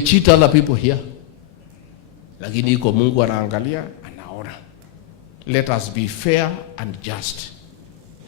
cheat other people here, lakini iko Mungu anaangalia, anaona. Let us be fair and just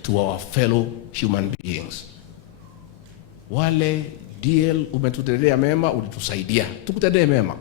to our fellow human beings. Wale DL umetutendea mema, ulitusaidia, tukutendee mema.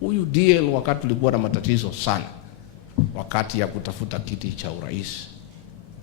Huyu DL wakati tulikuwa na matatizo sana, wakati ya kutafuta kiti cha urais,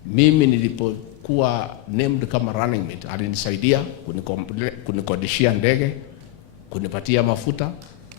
mimi nilipokuwa named kama running mate, alinisaidia kunikodishia ndege, kunipatia mafuta,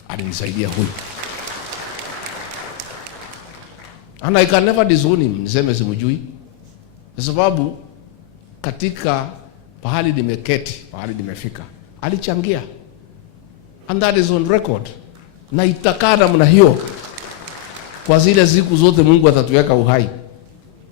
alinisaidia huyu. And I can never disown him, niseme simujui. Kwa sababu katika pahali nimeketi, pahali nimefika, alichangia. And that is on record. Na itakaa namna hiyo kwa zile siku zote Mungu atatuweka uhai.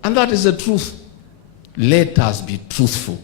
And that is the truth. Let us be truthful.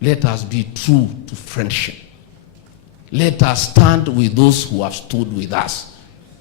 Let us be true to friendship. Let us stand with those who have stood with us.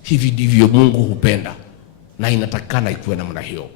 Hivi ndivyo Mungu hupenda. Na inatakana ikuwe namna hiyo.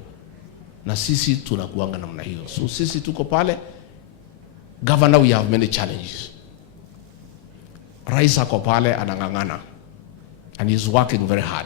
Na sisi tunakuanga namna hiyo. So sisi tuko pale. Governor, we have many challenges. Rais ako pale anangangana. And he is working very hard.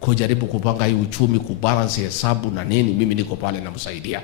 Kujaribu kupanga hii uchumi, kubalance hesabu na nini, mimi niko pale namsaidia.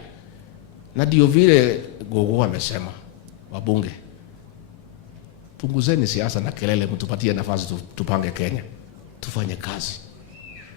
Na ndio vile Gogo amesema, wabunge, punguzeni siasa na kelele, mtupatie nafasi tupange Kenya. Tufanye kazi.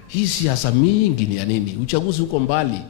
Hii siasa mingi ni ya nini? Uchaguzi uko mbali.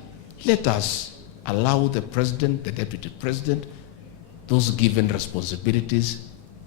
Let us allow the president, the deputy president, those given responsibilities,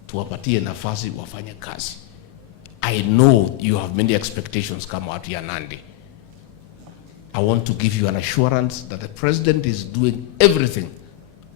tuwapatie nafasi wafanye kazi. I know you have many expectations come out here, Nandi. I want to give you an assurance that the president is doing everything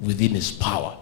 within his power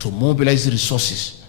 to mobilize resources.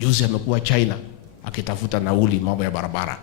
Juzi amekuwa China akitafuta nauli mambo ya barabara.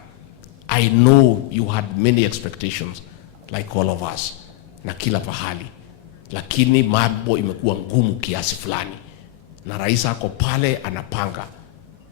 I know you had many expectations like all of us na kila pahali, lakini mambo imekuwa ngumu kiasi fulani, na rais ako pale anapanga,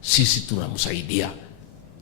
sisi tunamsaidia.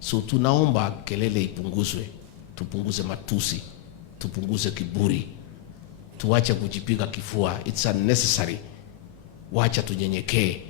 So tunaomba kelele ipunguzwe, tupunguze matusi, tupunguze kiburi, tuache kujipiga kifua. It's unnecessary. Wacha tunyenyekee.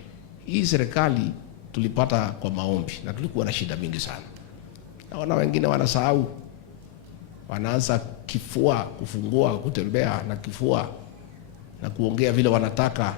Hii serikali tulipata kwa maombi na tulikuwa na shida mingi sana. Na wengine wanasahau, wanaanza kifua, kufungua, kutembea na kifua na kuongea vile wanataka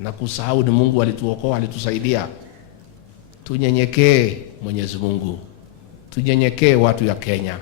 na kusahau ni Mungu alituokoa, alitusaidia. Tunyenyekee Mwenyezi Mungu. Tunyenyekee watu ya Kenya.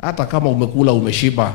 Hata kama umekula umeshiba,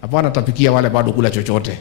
hapana tapikia wale bado kula chochote.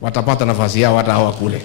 Watapata nafasi yao hata hawa kule.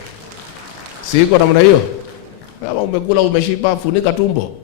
Siko namna hiyo. Kama umekula umeshiba, funika tumbo.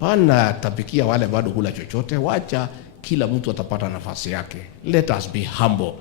Hapana tapikia wale bado kula chochote. Wacha kila mtu atapata nafasi yake. Let us be humble.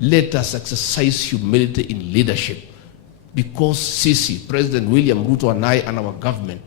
Let us exercise humility in leadership. Because sisi, President William Ruto and I and our government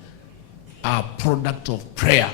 are a product of prayer.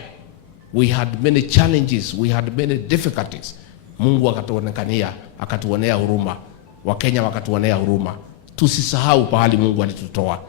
We had many challenges, we had many difficulties. Mungu akatuonekania, akatuonea huruma. Wakenya wakatuonea huruma. Tusisahau pahali Mungu alitutoa.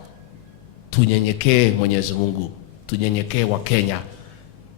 Tunyenyekee Mwenyezi Mungu. Tunyenyekee Wakenya.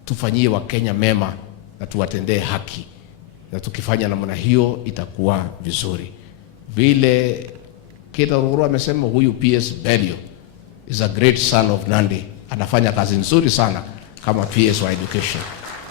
Tufanyie Wakenya mema na tuwatendee haki. Na tukifanya namna hiyo itakuwa vizuri. Vile Kita Ruguru amesema huyu PS Belio is a great son of Nandi. Anafanya kazi nzuri sana kama PS wa education.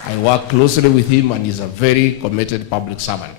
I work closely with him and he's a very committed public servant.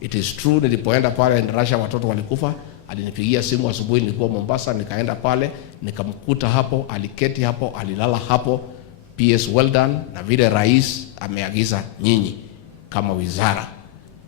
It is true, nilipoenda pale in Russia watoto walikufa, alinipigia simu asubuhi, nilikuwa Mombasa, nikaenda pale, nikamkuta hapo, aliketi hapo, alilala hapo. PS well done, na vile rais ameagiza nyinyi kama wizara,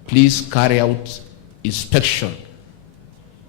please carry out inspection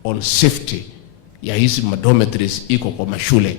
on safety ya hizi dormitories iko kwa mashule.